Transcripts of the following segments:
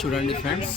చూడండి friends,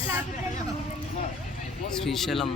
Srisailam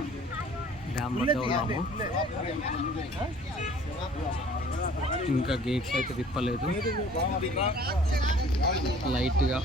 dam వద్ద ఉన్నాము. ఇంకా గేట్స్ అయితే విప్పలేదు. లైట్గా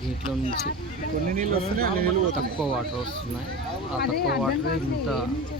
గేట్లో నుంచి కొన్ని నీళ్ళు వస్తున్నాయి, అన్ని నీళ్ళు తక్కువ వాటర్ వస్తున్నాయి. ఆ తక్కువ వాటర్ ఇంత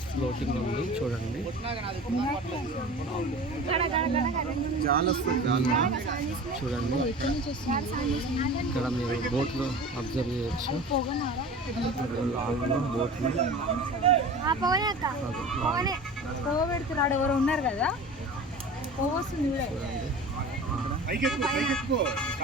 ఫ్లోటింగ్ ఉంది చూడండి. చూడండి, ఇక్కడ మీరు బోట్లు అబ్జర్వ్ చేయొచ్చు. లాంగ్లో బోట్లు పెడుతున్నాడు, ఎవరు ఉన్నారు కదా.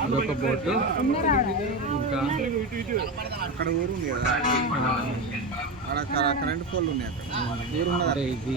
అదొక బోటు. ఇంకా అక్కడ ఊరు ఉంది కదా, అక్కడ కరెంట్ పోల్ ఉన్నాయి. అక్కడ ఇది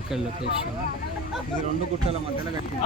ఇక్కడ లొకేషన్. ఈ రెండు గుట్టల మధ్యలో కట్టింది.